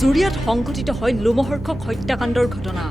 জুৰিয়াত সংঘটিত হয় লোমহৰ্ষক হত্যাকাণ্ডৰ ঘটনা।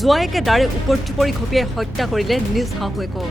জোৱায়েকে দাৰে ওপৰচুপৰি ঘপিয়াই হত্যা কৰিলে নিজ শাহুৱেকক।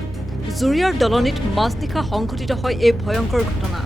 জুৰিয়াৰ দলনিত মাজনিশা সংঘটিত হয় এই ভয়ংকৰ ঘটনা।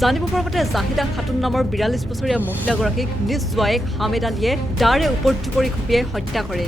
জানিব পৰা মতে জাহিদা খাতুন নামৰ ৪২ বছৰীয়া মহিলাগৰাকীক নিজ জোৱায়েক হামেদ আলীয়ে দাৰে ওপৰচুপৰি ঘপিয়াই হত্যা কৰে।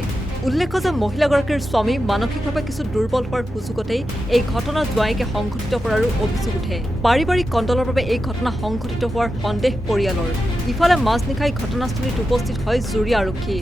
উল্লেখ্য যে মহিলাগৰাকীৰ স্বামী মানসিকভাৱে কিছু দুৰ্বল হোৱাৰ সুযোগতেই এই ঘটনা জোৱায়েকে সংঘটিত কৰাৰো অভিযোগ উঠে। পাৰিবাৰিক কণ্ডলৰ বাবে এই ঘটনা সংঘটিত হোৱাৰ সন্দেহ পৰিয়ালৰ। ইফালে মাজনিশাই ঘটনাস্থলীত উপস্থিত হয় জুৰিয়া আৰক্ষী।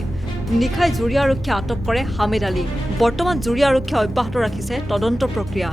নিশাই জুৰিয়া আৰক্ষীয়ে আটক কৰে হামেদ আলীক। বৰ্তমান জুৰিয়া আৰক্ষীয়ে অব্যাহত ৰাখিছে তদন্ত প্ৰক্ৰিয়া।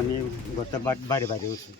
আমি গোটা বাইরে বাইরে উঠছি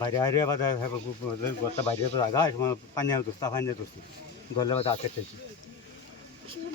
বাইরে বাইরে গোটা বাইরে আগা পানি ধরছি গলে বাদে আটকে খেয়েছি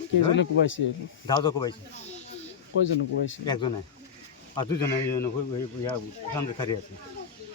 কেইজনে কোবাইছে দাওদা কোবাইছে কয়জনে কোবাইছে একজনে আর দুজনে সামনে খারি আছে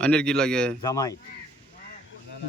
আইনের কি লাগে জামাই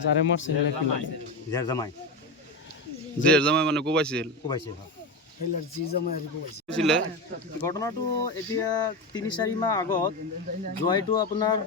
যারে মারছে হেলা কি লাগে যার জামাই যে জামাই মানে কোবাইছিল কোবাইছে ঘটনাটো এতিয়া ৩-৪ মাহ আগত জোৱাইটো আপোনাৰ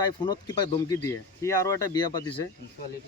তাই ফোনত কিবা ধমকি দিয়ে। সি আৰু এটা বিয়া পাতিছে,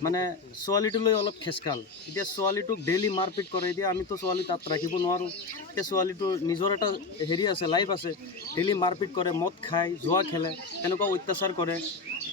মানে ছোৱালীটোলৈ অলপ খেচকাল। এতিয়া ছোৱালীটোক ডেইলি মাৰপিট কৰে। এতিয়া আমিতো ছোৱালী তাত ৰাখিব নোৱাৰোঁ। এতিয়া ছোৱালীটোৰ নিজৰ এটা হেৰি আছে, লাইফ আছে। ডেইলি মাৰপিট কৰে, মদ খায়, জুৱা খেলে, তেনেকুৱা অত্যাচাৰ কৰে।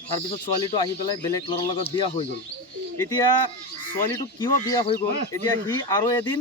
তাৰপিছত ছোৱালীটো আহি পেলাই বেলেগ ল'ৰাৰ লগত বিয়া হৈ গ'ল। এতিয়া ছোৱালীটো কিয় বিয়া হৈ গ'ল, এতিয়া সি আৰু এদিন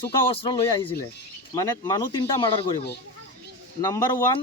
চোকা অস্ত্ৰ লৈ আহিছিলে, মানে মানুহ ৩টা মাৰ্ডাৰ কৰিব। নাম্বাৰ 1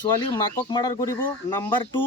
ছোৱালীৰ মাকক মাৰ্ডাৰ কৰিব, নাম্বাৰ 2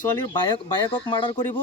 ছোৱালীৰ বায়েকক মাৰ্ডাৰ কৰিব,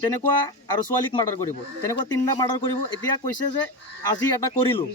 তেনেকুৱা আৰু ছোৱালীক মাৰ্ডাৰ কৰিব, তেনেকুৱা 3টা মাৰ্ডাৰ কৰিব। এতিয়া কৈছে যে আজি এটা কৰিলোঁ।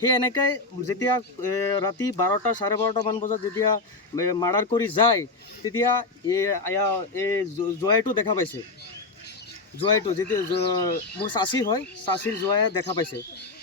সেই এনেকৈ যেতিয়া ৰাতি 12টা 12:30 মান বজাত যেতিয়া মাৰ্ডাৰ কৰি যায়, তেতিয়া এই জোৱাইটো দেখা পাইছে। জোৱাইটো যেতিয়া মোৰ চাচি হয়, চাচিৰ জোৱাইয়ে দেখা পাইছে।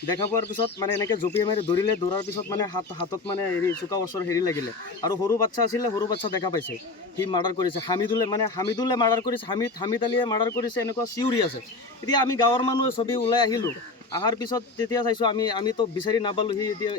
দেখা পোৱাৰ পিছত মানে এনেকৈ জঁপিয়াই মাৰি ধৰিলে। ধৰাৰ পিছত মানে হাতত মানে হেৰি চোকা ওচৰ হেৰি লাগিলে, আৰু সৰু বাচ্ছা আছিলে, সৰু বাচ্ছা দেখা পাইছে। সি মাৰ্ডাৰ কৰিছে। হামিদুলে মাৰ্ডাৰ কৰিছে, হামিদ আলীয়ে মাৰ্ডাৰ কৰিছে, এনেকুৱা চিঞৰি আছে। এতিয়া আমি গাঁৱৰ মানুহে চবেই ওলাই আহিলোঁ। অহাৰ পিছত তেতিয়া চাইছোঁ আমিতো বিচাৰি নাপালোঁ। সি এতিয়া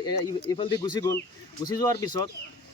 ইফালেদি গুচি গ'ল। গুচি যোৱাৰ পিছত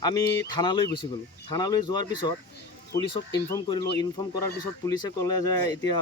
আমি থানালৈ গুচি গ'লোঁ। থানালৈ যোৱাৰ পিছত পুলিচক ইনফৰ্ম কৰিলোঁ। ইনফৰ্ম কৰাৰ পিছত পুলিচে ক'লে যে এতিয়া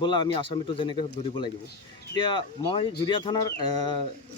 ব'লা আমি আসামীটো যেনেকৈ ধৰিব লাগিব। এতিয়া মই জুৰিয়া থানাৰ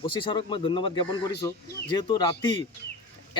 অচি ছাৰক মই ধন্যবাদ জ্ঞাপন কৰিছোঁ, যিহেতু ৰাতি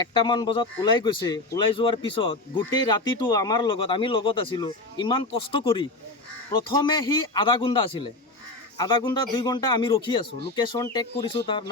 1টামান বজাত ওলাই গৈছে। ওলাই যোৱাৰ পিছত গোটেই ৰাতিটো আমাৰ লগত, আমি লগত আছিলোঁ, ইমান কষ্ট কৰি। প্ৰথমে সি আধা ঘণ্টা আছিলে, আধা ঘণ্টা 2 ঘণ্টা আমি ৰখি আছোঁ। লোকেশ্যন টেগ কৰিছোঁ তাৰ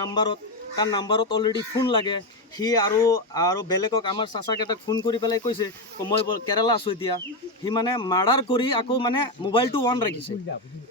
নাম্বাৰত অলৰেডি ফোন লাগে। সি আৰু বেলেগক আমাৰ চাচাকেইটাক ফোন কৰি পেলাই কৈছে মই কেৰালা আছোঁ। এতিয়া সি মানে মাৰ্ডাৰ কৰি আকৌ মানে মোবাইলটো অন ৰাখিছে।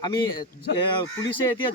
আমি পুলিচে এতিয়া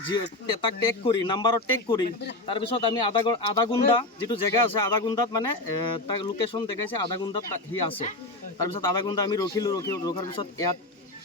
তাক টেগ কৰি নাম্বাৰত টেগ কৰি তাৰপিছত আমি আধা ঘণ্টা যিটো জেগা আছে, আধা ঘণ্টাত মানে তাক লোকেশ্যন দেখাইছে, আধা ঘণ্টাত সি আছে। তাৰপিছত আধা ঘণ্টা আমি ৰখাৰ পিছত ইয়াত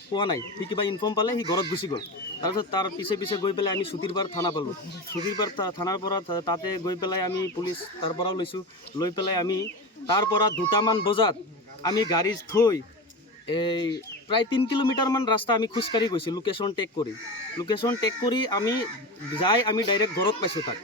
পোৱা নাই। সি কিবা ইনফৰ্ম পালে, সি ঘৰত গুচি গ'ল। তাৰপিছত তাৰ পিছে গৈ পেলাই আমি চুতিৰপাৰ থানা পালোঁ। চুতিৰপাৰ থানাৰ পৰা তাতে গৈ পেলাই আমি পুলিচ তাৰ পৰাও লৈছোঁ। লৈ পেলাই আমি তাৰ পৰা 2টামান বজাত আমি গাড়ী থৈ এই প্ৰায় 3 কিলোমিটাৰমান ৰাস্তা আমি খোজকাঢ়ি গৈছোঁ লোকেশ্যন টেক কৰি আমি ডাইৰেক্ট ঘৰত পাইছোঁ তাক।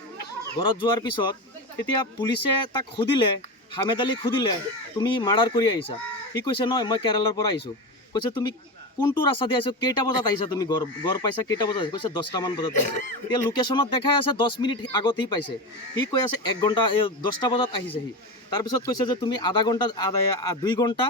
ঘৰত যোৱাৰ পিছত তেতিয়া পুলিচে তাক সুধিলে, হামেদ আলীক সুধিলে তুমি মাৰ্ডাৰ কৰি আহিছা? সি কৈছে নহয়, মই কেৰালাৰ পৰা আহিছোঁ। কৈছে তুমি কোনটো ৰাস্তা দি আহিছা, কেইটা বজাত আহিছা, তুমি ঘৰ পাইছা কেইটা বজাত? কৈছে 10টামান বজাত পাইছা। এতিয়া লোকেশ্যনত দেখাই আছে 10 মিনিট আগত সি পাইছে। সি কৈ আছে 1 ঘণ্টা 10টা বজাত আহিছে সি। তাৰপিছত কৈছে যে তুমি 2 ঘণ্টা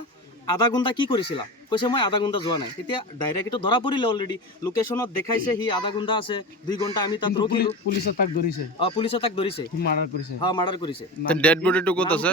আধা ঘণ্টা কি কৰিছিলা? কৈছে মই আধা ঘণ্টা যোৱা নাই। তেতিয়া ডাইৰেক্ট এইটো ধৰা পৰিলে অলৰেডি। লোকেশ্যনত দেখাইছে সি আধা ঘণ্টা আছে, 2 ঘণ্টা আমি তাত ৰখিলোঁ। পুলিচে তাক ধৰিছে? পুলিচে তাক ধৰিছে, মাৰ্ডাৰ কৰিছে। মাৰ্ডাৰ কৰিছে। ডেড বডিটো ক'ত আছে?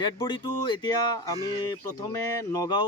ডেড বডিটো এতিয়া আমি প্ৰথমে নগাঁও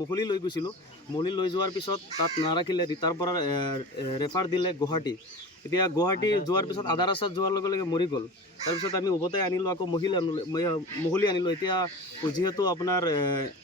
মহলি লৈ গৈছিলোঁ। মহলি লৈ যোৱাৰ পিছত তাত নাৰাখিলে, তাৰ পৰা ৰেফাৰ দিলে গুৱাহাটী। এতিয়া গুৱাহাটী যোৱাৰ পিছত আধা ৰাস্তাত যোৱাৰ লগে লগে মৰি গ'ল। তাৰপিছত আমি উভতাই আনিলোঁ, আকৌ মহলি আনিলোঁ। এতিয়া যিহেতু আপোনাৰ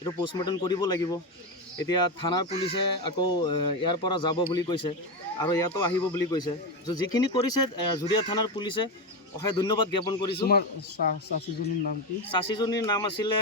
এইটো পষ্টমৰ্টেম কৰিব লাগিব। এতিয়া থানাৰ পুলিচে আকৌ ইয়াৰ পৰা যাব বুলি কৈছে, আৰু ইয়াতো আহিব বুলি কৈছে। যিখিনি কৰিছে জুৰিয়া থানাৰ পুলিচে অশেষ ধন্যবাদ জ্ঞাপন কৰিছোঁ। চাচিজনীৰ নাম কি? চাচিজনীৰ নাম আছিলে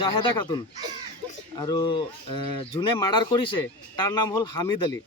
জাহেদা খাতুন, আৰু যোনে মাৰ্ডাৰ কৰিছে তাৰ নাম হ'ল হামিদ আলী,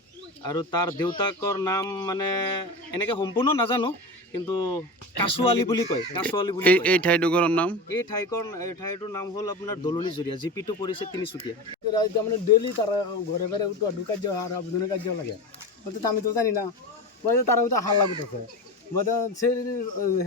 আৰু তাৰ দেউতাকৰ নাম মানে এনেকৈ সম্পূৰ্ণ নাজানো, কিন্তু কাছুৱালী বুলি কয়, কাছুৱালী বুলি এই কয়। এই ঠাইডোখৰৰ নাম এই ঠাইটোৰ নাম হ'ল আপোনাৰ দলনি জুৰিয়া, জিপিটো পৰিছে তিনিচুকীয়া। মানে ডেইলি তারা ঘরে ঘরে ঢুকার যাওয়া আর আবেদনের কাজ লাগে বলতে আমি তো জানি না বলতে তারা ওটা হাল লাগুতেছে বলতে সেরি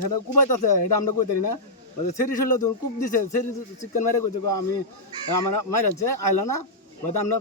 হেটা কুবাইতেছে এটা আমরা কই তারি না বলতে সেরি শুনলে তো কুপ দিছে সেরি চিকেন মারে কইতে আমি আমার মাইরাচ্ছে আইলা না বলতে আমরা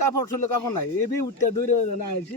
কাপড় শুনলে কাপড় নাই এবি উঠতে দৌড়ে না আইছি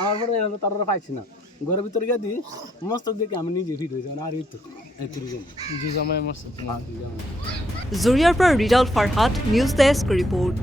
আমার পরে তারা পাইছি না ঘরের ভিতরে গিয়ে দিই মস্তক দেখে আমি নিজে ফিট হয়েছি আর এই তো জি জামাই মারছে জুৰিয়াৰ পৰা ৰিজাল ফাৰহাট, নিউজ ডেস্ক ৰিপৰ্ট।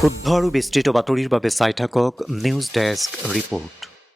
শুদ্ধ আৰু বিস্তৃত বাতৰিৰ বাবে চাই থাকক নিউজ ডেস্ক ৰিপৰ্ট।